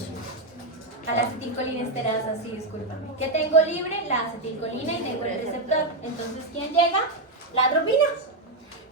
A la acetilcolinesterasa, sí, discúlpame. Que tengo libre la acetilcolina y tengo el receptor. Entonces, ¿quién llega? La atropina.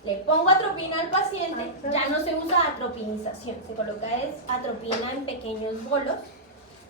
Le pongo atropina al paciente, ya no se usa atropinización, se coloca atropina en pequeños bolos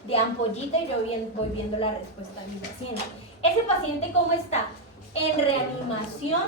de ampollita y yo voy viendo la respuesta de mi paciente. Ese paciente, ¿cómo está? En reanimación,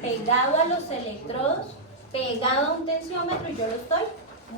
pegado a los electrodos, pegado a un tensiómetro y yo lo estoy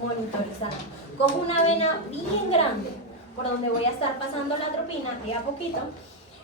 monitorizando. Cojo una vena bien grande por donde voy a estar pasando la atropina de a poquito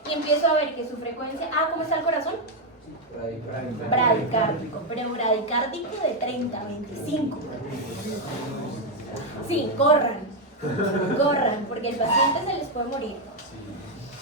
y empiezo a ver que su frecuencia, ¿cómo está el corazón? Bradicárdico, pero bradicárdico de 30, 25. Sí, corran, porque el paciente se les puede morir.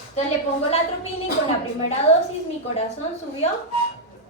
Entonces le pongo la atropina y con la primera dosis mi corazón subió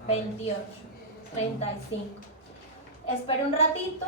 28, 35. Espero un ratito,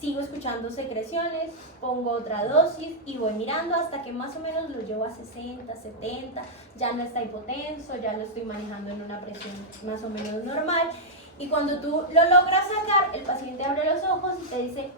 sigo escuchando secreciones, pongo otra dosis y voy mirando hasta que más o menos lo llevo a 60, 70, ya no está hipotenso, ya lo estoy manejando en una presión más o menos normal. Y cuando tú lo logras sacar, el paciente abre los ojos y te dice,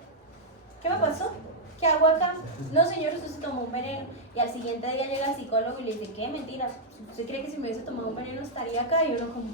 ¿qué me pasó? ¿Qué hago acá? No, señor, usted se tomó un veneno. Y al siguiente día llega el psicólogo y le dice, ¿qué? Mentira. ¿Usted cree que si me hubiese tomado un veneno estaría acá? Y uno como,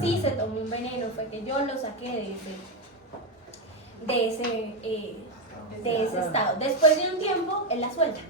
sí, se tomó un veneno, fue que yo lo saqué de ese estado. Después de un tiempo, él la suelta.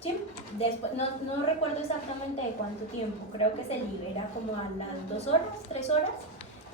¿Sí? Después, no recuerdo exactamente de cuánto tiempo, creo que se libera como a las 2 horas, 3 horas.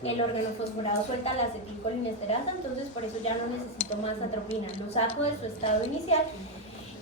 El órgano fosforado suelta la acetilcolinesterasa, entonces por eso ya no necesito más atropina. Lo saco de su estado inicial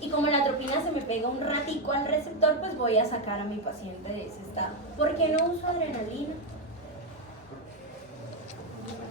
y como la atropina se me pega un ratico al receptor, pues voy a sacar a mi paciente de ese estado. ¿Por qué no uso adrenalina?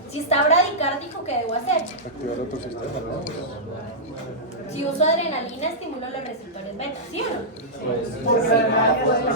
Si está bradicárdico, ¿qué debo hacer? Activar otro sistema, ¿no? Si uso adrenalina, estimulo los receptores beta, ¿sí o no? Pues, Porque además puede no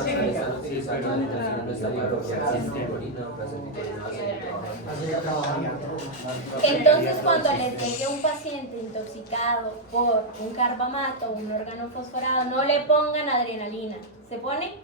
Entonces, cuando les llegue un paciente intoxicado por un carbamato o un órgano fosforado, no le pongan adrenalina, se pone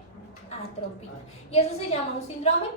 atropina. Y eso se llama un síndrome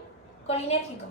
colinérgico.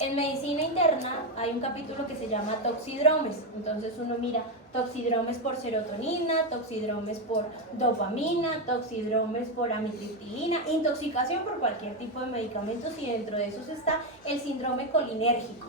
En medicina interna hay un capítulo que se llama toxidromes. Entonces uno mira toxidromes por serotonina, toxidromes por dopamina, toxidromes por amitriptilina, intoxicación por cualquier tipo de medicamentos y dentro de esos está el síndrome colinérgico.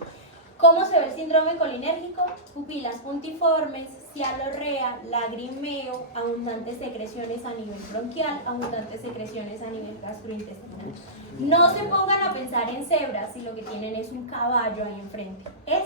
¿Cómo se ve el síndrome colinérgico? Pupilas puntiformes, cialorrea, lagrimeo, abundantes secreciones a nivel bronquial, abundantes secreciones a nivel gastrointestinal. No se pongan a pensar en cebras si lo que tienen es un caballo ahí enfrente. Es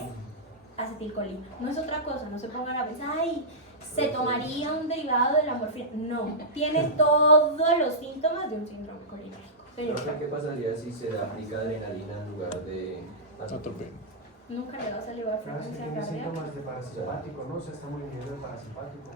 acetilcolina, no es otra cosa. No se pongan a pensar, ay, se tomaría un derivado de la morfina. No, tiene todos los síntomas de un síndrome colinérgico. ¿Qué pasaría si se le aplica adrenalina en lugar de Atropina. Nunca le vas a elevar Claro, si frecuencia tiene cardíaca. síntomas de parasimpático, ¿no? Se está muriendo de parasimpático.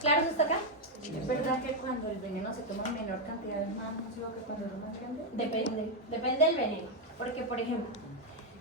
¿Claro eso está acá? ¿Es verdad que cuando el veneno se toma en menor cantidad es más nocivo que cuando es más grande? Depende del veneno. Porque, por ejemplo,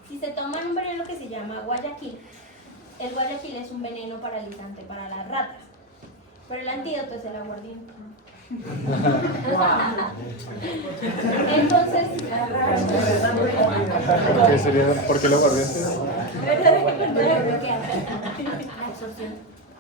si se toman un veneno que se llama Guayaquil, el Guayaquil es un veneno paralizante para las ratas, pero el antídoto es el aguardiente. Entonces, ¿Por qué los aguardientes?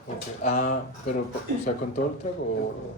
Okay. Pero, o sea, ¿con todo el trago o...?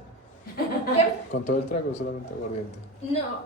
¿Qué? ¿Con todo el trago o solamente aguardiente? No,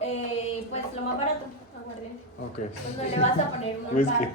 pues lo más barato, aguardiente. Ok. Pues no le vas a poner una Whisky.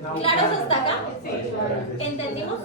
¿Claro eso hasta acá? Sí. ¿Entendimos?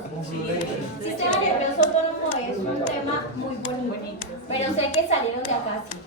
Sistema nervioso autónomo es un tema muy bonito, pero sé que salieron de acá sí.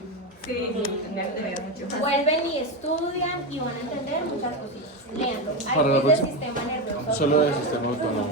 Sí, tendría que tener mucho más. Vuelven y estudian y van a entender muchas cositas. Léanlo. Para la Ahí es del próxima- sistema nervioso. Solo del sistema autónomo.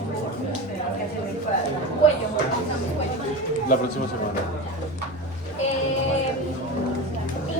Cuello, usamos cuello. La próxima semana.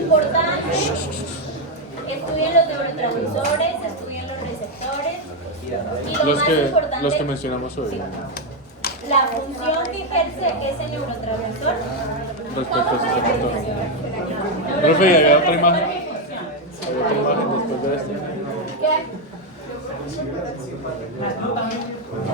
Importante, estudien los neurotransmisores, estudien los receptores y lo más importante, Los que mencionamos hoy. sí. la función que ejerce ese neurotransmisor. Respecto al sistema entorno. Profe, ¿y había otra imagen? ¿Había otra imagen después de esto?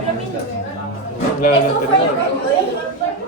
Lo mismo. La Eso fue anterior. lo que yo dije,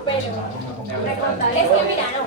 pero es que mira, no.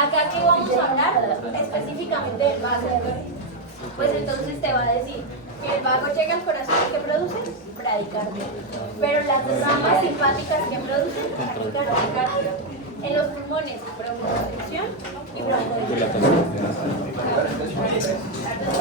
Acá que vamos a hablar específicamente del vago. Pues entonces te va a decir que el vago llega al corazón que produce bradicardia. Pero las ramas simpáticas que producen taquicardia. En los pulmones, broncoconstricción y broncoconstricción.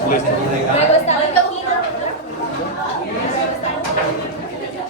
Listo. Luego está el coquino.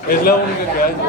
Es la única que hay. No,